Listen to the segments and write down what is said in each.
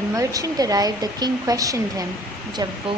the merchant arrived, the king questioned him. जब वो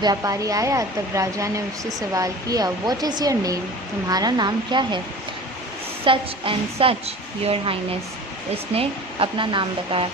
व्यापारी आया तब राजा ने उससे सवाल किया, What is your name? तुम्हारा नाम क्या है? Such and such, your highness. इसने अपना नाम बताया.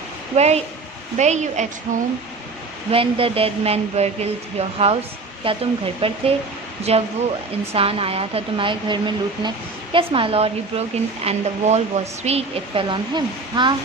Were you at home when the dead men burgled your house? क्या तुम घर पर थे जब वो इंसान आया था तुम्हारे घर में लूटने? Yes, my lord, he broke in and the wall was weak, it fell on him. हाँ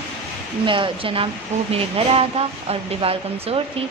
जनाब, वो मेरे घर आया था और दीवार कमज़ोर थी.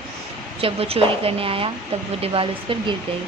जब वो चोरी करने आया तब वो दीवार उस पर गिर गई.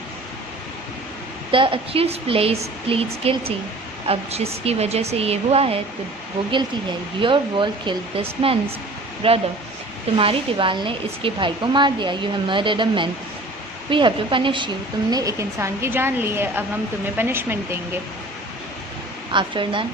The accused pleads guilty. अब जिसकी वजह से ये हुआ है तो वो गिल्टी है. Your wall killed this man's brother. तुम्हारी दीवार ने इसके भाई को मार दिया. You have murdered a man. We have to punish you. तुमने एक इंसान की जान ली है, अब हम तुम्हें पनिशमेंट देंगे. After that,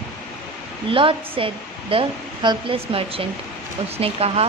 Lord said the helpless merchant. उसने कहा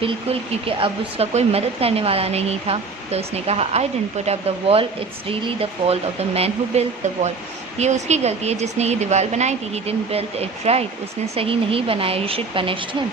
बिल्कुल, क्योंकि अब उसका कोई मदद करने वाला नहीं था, तो उसने कहा I didn't put up the wall. It's really the fault of the man who built the wall. ये उसकी गलती है जिसने ये दीवार बनाई थी. He didn't build it right. उसने सही नहीं बनाया. You should punish him.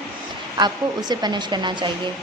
आपको उसे पनिश करना चाहिए.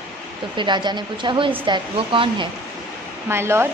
तो फिर राजा ने पूछा Who is that? वो कौन है? My lord,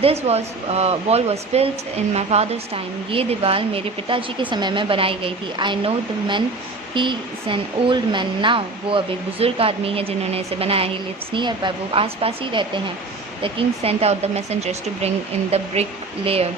this wall was built in my father's time. ये दीवार मेरे पिताजी के समय में बनाई गई थी. I know the man. He is an old man now. वो अब एक बुजुर्ग आदमी है जिन्होंने इसे बनाया. He lives near by. वो आस पास ही रहते हैं. The king sent out the messengers to bring in the bricklayer.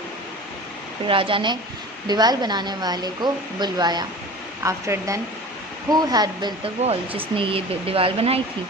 तो राजा ने दीवार बनाने वाले को बुलवाया. After then, who had built the wall? जिसने ये दीवार बनाई थी.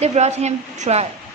They brought him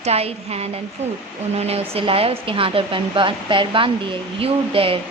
tied hand and foot. उन्होंने उसे लाया, उसके हाथ और पैर बांध दिए. You dare.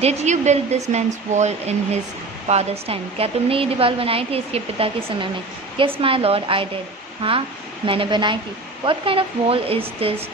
Did you build this man's wall in his father's time? क्या तुमने ये दीवार बनाई थी इसके पिता के समय में? Yes, my lord, I did. हाँ, मैंने बनाई थी. What kind of wall is this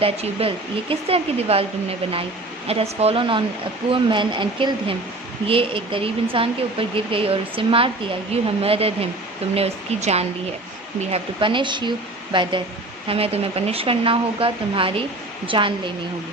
that you built? ये किस तरह की दीवार तुमने बनाई? It has fallen on a poor man and killed him. ये एक गरीब इंसान के ऊपर गिर गई और उसे मार दिया. You have murdered him. तुमने उसकी जान ली है. We have to punish you by death. हमें तुम्हें पनिश करना होगा, तुम्हारी जान लेनी होगी.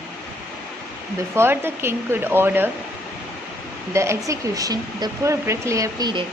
Before the king could order the execution, the poor bricklayer pleaded.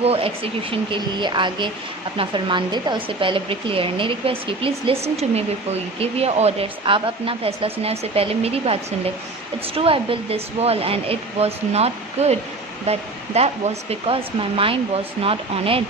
वो execution के लिए आगे अपना फरमान देता, उससे पहले bricklayer ने रिक्वेस्ट की, Please listen to me before you give your orders. आप अपना फैसला सुनाए उससे पहले मेरी बात सुन ले. It's true I built this wall and it was not good, but that was because my mind was not on it.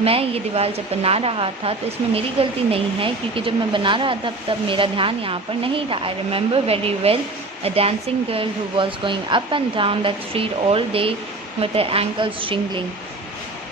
मैं ये दीवार जब बना रहा था तो इसमें मेरी गलती नहीं है, क्योंकि जब मैं बना रहा था तब मेरा ध्यान यहाँ पर नहीं था. I remember very well a dancing girl who was going up and down that street all day with her ankles jingling,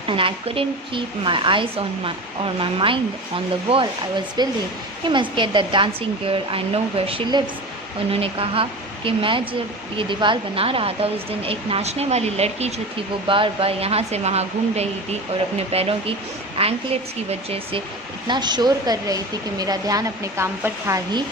and I couldn't keep my eyes on my mind on the wall I was building. You must get that dancing girl. I know where she lives. उन्होंने कहा कि मैं जब ये दीवार बना रहा था उस दिन एक नाचने वाली लड़की जो थी वो बार बार यहाँ से वहाँ घूम रही थी और अपने पैरों की एंकलेट्स की वजह से इतना शोर कर रही थी कि मेरा ध्यान अपने काम पर था ही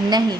नहीं.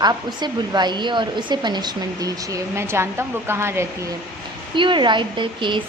आप उसे बुलवाइए और उसे पनिशमेंट दीजिए. मैं जानता हूँ वो कहाँ रहती है. You write the case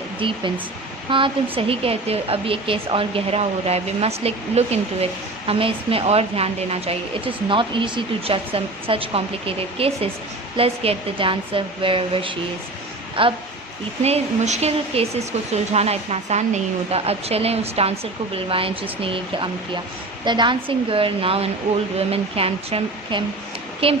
deepens. हाँ, तुम सही कहते हो. अब ये केस और गहरा हो रहा है. We must look into it. हमें इसमें और ध्यान देना चाहिए. It is not easy to judge such complicated cases. Let's get the dancer wherever she is. अब इतने मुश्किल केसेस को सुलझाना इतना आसान नहीं होता. अब चलें उस डांसर को बुलवाएं जिसने ये काम किया. The dancing girl, now an old woman, came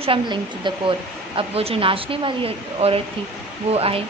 trembling to the court. अब वो जो नाचने वाली औरत थी वो आई,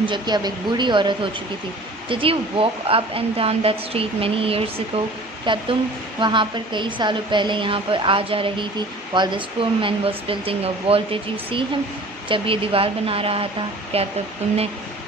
जो कि अब एक बूढ़ी औरत हो चुकी थी. Did you walk up and down that street many years ago? क्या तुम वहाँ पर कई सालों पहले यहाँ पर आ जा रही थी? While this poor man was building a wall, did you see him? जब ये दीवार बना रहा था क्या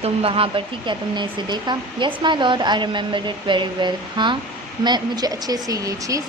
तुम वहाँ पर थी? क्या तुमने इसे देखा? Yes, my lord, I remember it very well. हाँ, मुझे अच्छे से ये चीज़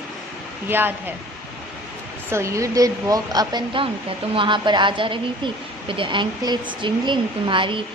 याद है. So you did walk up and down. क्या तुम वहाँ पर आ जा रही थी? With your anklets jingling, तुम्हारी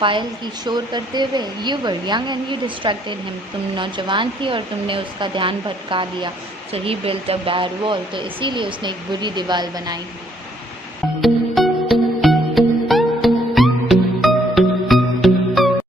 पायल की शोर करते हुए. You were young and you distracted him. तुम नौजवान थी और तुमने उसका ध्यान भटका दिया. So he built a bad wall. तो इसीलिए उसने एक बुरी दीवार बनाई.